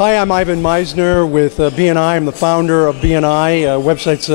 Hi, I'm Ivan Misner with BNI. I'm the founder of BNI. Website's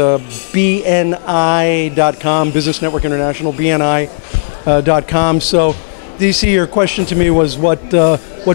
bni.com, Business Network International, bni.com. So, DC, your question to me was what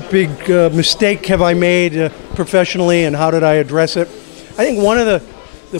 big mistake have I made professionally and how did I address it? I think one of the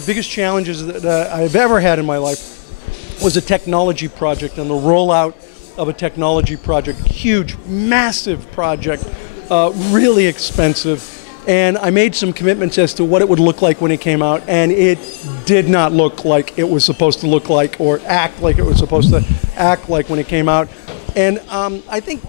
biggest challenges that I've ever had in my life was a technology project and the rollout of a technology project. Huge, massive project, really expensive. And I made some commitments as to what it would look like when it came out, and it did not look like it was supposed to look like or act like it was supposed to act like when it came out. And I think,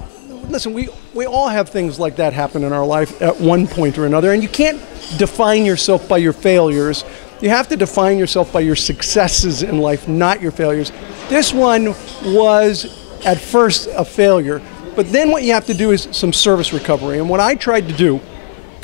listen, we all have things like that happen in our life at one point or another, and you can't define yourself by your failures. You have to define yourself by your successes in life, not your failures. This one was at first a failure, but then what you have to do is some service recovery. And what I tried to do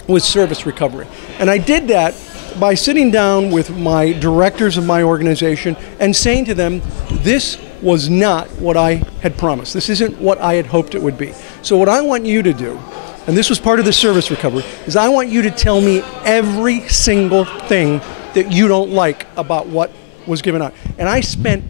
was service recovery. And I did that by sitting down with my directors of my organization and saying to them, this was not what I had promised. This isn't what I had hoped it would be. So what I want you to do, and this was part of the service recovery, is I want you to tell me every single thing that you don't like about what was given out. And I spent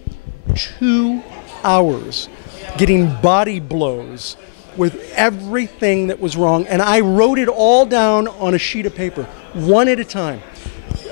2 hours getting body blows with everything that was wrong, and I wrote it all down on a sheet of paper, one at a time.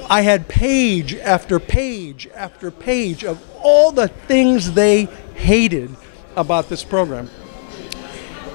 I had page after page after page of all the things they hated about this program.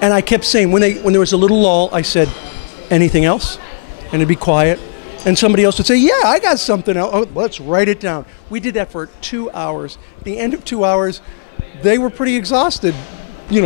And I kept saying, when there was a little lull, I said, anything else? And it'd be quiet. And somebody else would say, yeah, I got something else. Oh, let's write it down. We did that for 2 hours. At the end of 2 hours, they were pretty exhausted,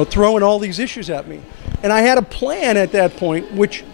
throwing all these issues at me. And I had a plan at that point, which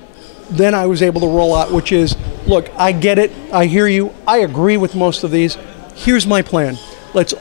then I was able to roll out, which is, look, I get it, I hear you, I agree with most of these. Here's my plan. Let's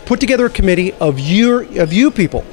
put together a committee of you people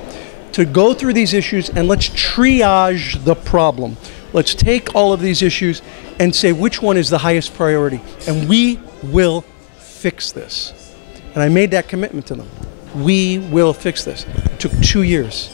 to go through these issues, and let's triage the problem. Let's take all of these issues and say which one is the highest priority, and we will fix this. And I made that commitment to them. We will fix this. It took 2 years.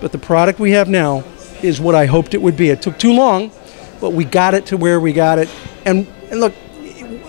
But the product we have now is what I hoped it would be. It took too long, but we got it to where we got it. And look,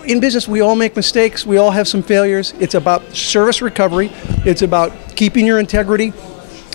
in business, we all make mistakes. We all have some failures. It's about service recovery. It's about keeping your integrity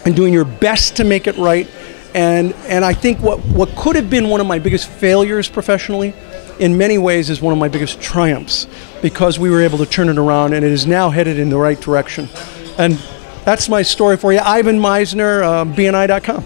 and doing your best to make it right. And I think what could have been one of my biggest failures professionally, in many ways is one of my biggest triumphs, because we were able to turn it around, and it is now headed in the right direction. And that's my story for you. Ivan Misner, BNI.com.